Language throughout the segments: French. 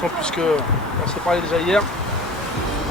façon, puisqu'on s'est parlé déjà hier.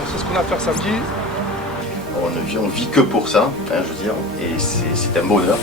On sait ce qu'on a à faire samedi. On vit que pour ça, hein, je veux dire, et c'est un bonheur.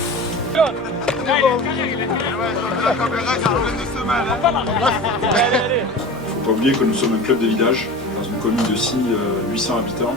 Faut pas oublier que nous sommes un club de village, dans une commune de 800 habitants.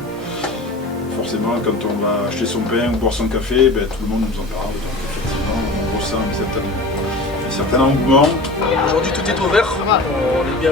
Forcément, quand on va acheter son pain ou boire son café, tout le monde nous en parle. Donc effectivement, on ressent un certain engouement. Aujourd'hui, tout est ouvert. On est bien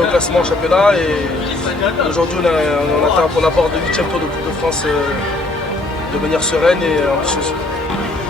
au classement au championnat. Et aujourd'hui, on aborde le 8e tour de Coupe de France de manière sereine et ambitieuse.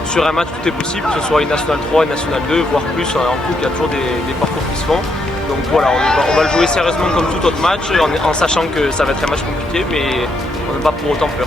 Sur un match, tout est possible, que ce soit une Nationale 3, une Nationale 2, voire plus. En coupe, il y a toujours des parcours qui se font. Donc voilà, on va le jouer sérieusement comme tout autre match, en sachant que ça va être un match compliqué, mais on n'a pas pour autant peur.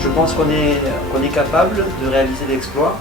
Je pense qu'on est capable de réaliser l'exploit.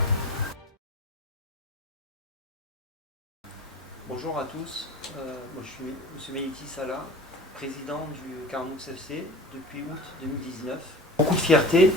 Bonjour à tous, moi je suis M. Meïti Salah, président du Carnoux FC depuis août 2019. Beaucoup de fierté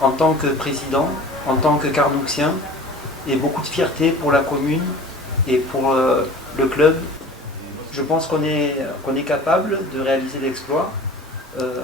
en tant que président, en tant que Carnouxien, et beaucoup de fierté pour la commune et pour le club. Je pense qu'on est capable de réaliser l'exploit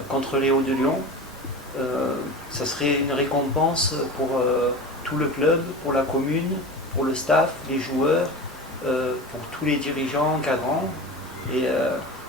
contre les Hauts-de-Lyon. Ça serait une récompense pour tout le club, pour la commune, pour le staff, les joueurs, pour tous les dirigeants, encadrants. Et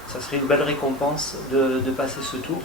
ça serait une belle récompense de passer ce tour.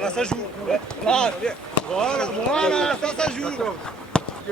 Là, ça joue. Voilà, ça joue.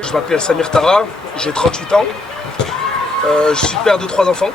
Je m'appelle Samir Tara, j'ai 38 ans. Je suis père de 3 enfants.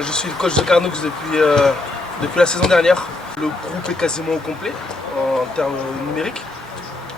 Je suis le coach de Carnoux depuis la saison dernière. Le groupe est quasiment au complet en termes numériques.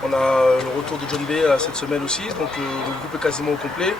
On a le retour de John B cette semaine aussi, donc le groupe est quasiment au complet.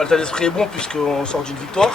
L'état d'esprit est bon puisqu'on sort d'une victoire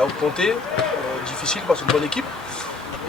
à Haute-Pontée, difficile parce que c'est une bonne équipe.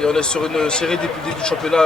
Et on est sur une série depuis le début du championnat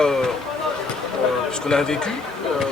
puisqu'on a vaincu.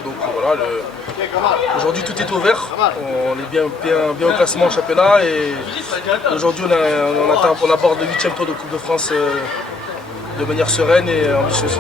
Donc voilà, aujourd'hui tout est ouvert. On est bien au classement au championnat et aujourd'hui on aborde le 8e tour de Coupe de France de manière sereine et ambitieuse.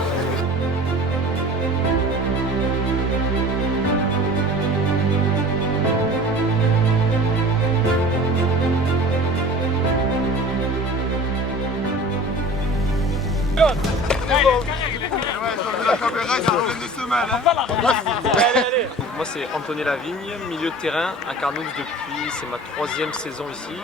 Moi c'est Anthony Lavigne, milieu de terrain à Carnoux depuis, c'est ma 3e saison ici.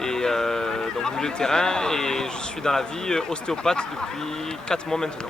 Et donc milieu de terrain et je suis dans la vie ostéopathe depuis 4 mois maintenant.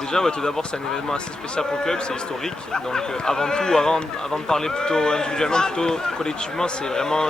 Déjà tout d'abord c'est un événement assez spécial pour le club, c'est historique. Donc avant de parler plutôt individuellement, plutôt collectivement, c'est vraiment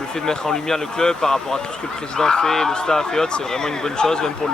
le fait de mettre en lumière le club par rapport à tout ce que le président fait, le staff et autres, c'est vraiment une bonne chose, même pour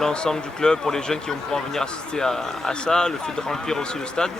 l'ensemble du club, pour les jeunes qui vont pouvoir venir assister à ça, le fait de remplir aussi le stade.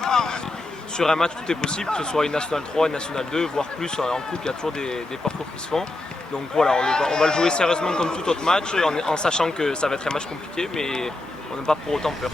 Sur un match, tout est possible, que ce soit une Nationale 3, une Nationale 2, voire plus. En coupe, il y a toujours des parcours qui se font. Donc voilà, on va le jouer sérieusement comme tout autre match, en sachant que ça va être un match compliqué, mais on n'a pas pour autant peur.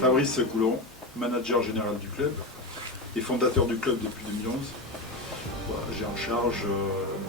Fabrice Coulon, manager général du club et fondateur du club depuis 2011. Voilà, j'ai en charge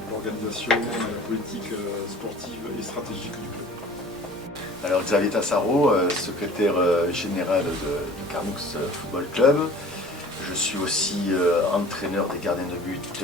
l'organisation, la politique sportive et stratégique du club. Alors Xavier Tassaro, secrétaire général de Carnoux Football Club. Je suis aussi entraîneur des gardiens de but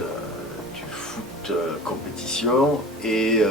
du foot compétition et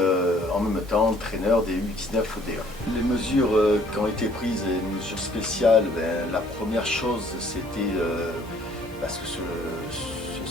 en même temps entraîneur des U19 ODA. Les mesures qui ont été prises, les mesures spéciales, la première chose c'était parce que ce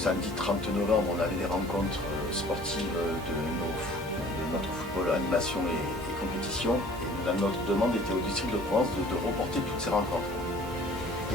samedi 30 novembre on avait des rencontres sportives de notre football animation et compétition et notre demande était au district de Provence de reporter toutes ces rencontres.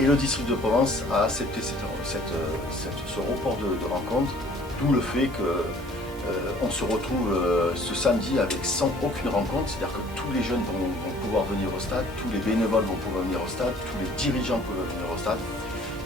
Et le district de Provence a accepté ce report de rencontre, d'où le fait qu'on se retrouve ce samedi sans aucune rencontre, c'est-à-dire que tous les jeunes vont pouvoir venir au stade, tous les bénévoles vont pouvoir venir au stade, tous les dirigeants peuvent venir au stade.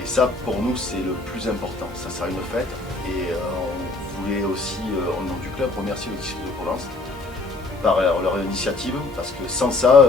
Et ça, pour nous, c'est le plus important. Ça sera une fête et on voulait aussi, au nom du club, remercier le district de Provence par leur initiative, parce que sans ça,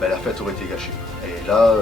la fête aurait été gâchée. Et là,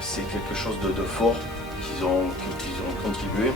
c'est quelque chose de fort qu'ils ont contribué.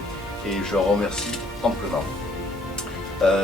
et je leur remercie amplement.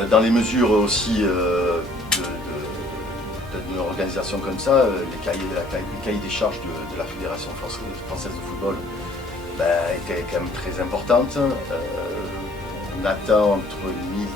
Dans les mesures aussi d'une organisation comme ça, les cahiers des charges de la Fédération française de football étaient quand même très importantes. On attend entre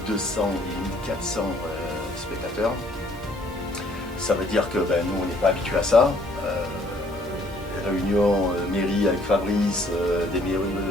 1200 et 1400 spectateurs. Ça veut dire que nous, on n'est pas habitués à ça. Des réunions mairie avec Fabrice, des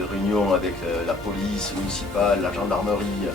réunions avec la police municipale, la gendarmerie,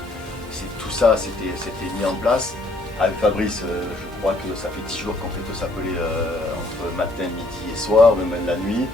tout ça c'était mis en place. Avec Fabrice, je crois que ça fait 10 jours qu'on fait que s'appeler entre matin, midi et soir, même la nuit.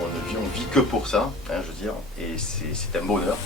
On vit que pour ça, je veux dire, et c'est un bonheur.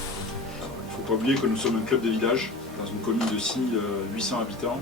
Il ne faut pas oublier que nous sommes un club de village, dans une commune de 800 habitants.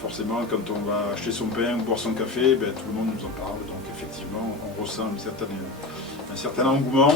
Forcément, quand on va acheter son pain ou boire son café, tout le monde nous en parle. Donc effectivement, on ressent un certain engouement.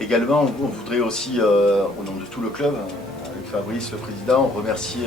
Également, on voudrait aussi, au nom de tout le club, avec Fabrice, le président, remercier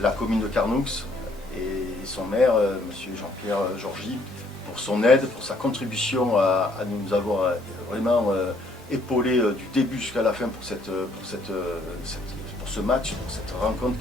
la commune de Carnoux et son maire, M. Jean-Pierre Georgy, pour son aide, pour sa contribution à nous avoir vraiment épaulé du début jusqu'à la fin pour ce match, pour cette rencontre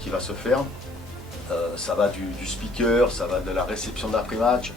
qui va se faire. Ça va du speaker, ça va de la réception d'après-match.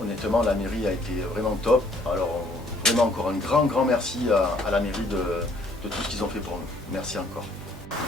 Honnêtement, la mairie a été vraiment top. Alors vraiment encore un grand merci à la mairie de tout ce qu'ils ont fait pour nous. Merci encore.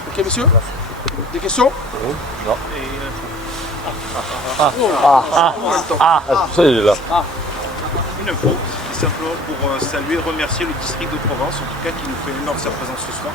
Ok monsieur, des questions? Non. Ça il est là. Une info, simplement pour saluer et remercier le district de Provence, en tout cas qui nous fait l'honneur de sa présence ce soir.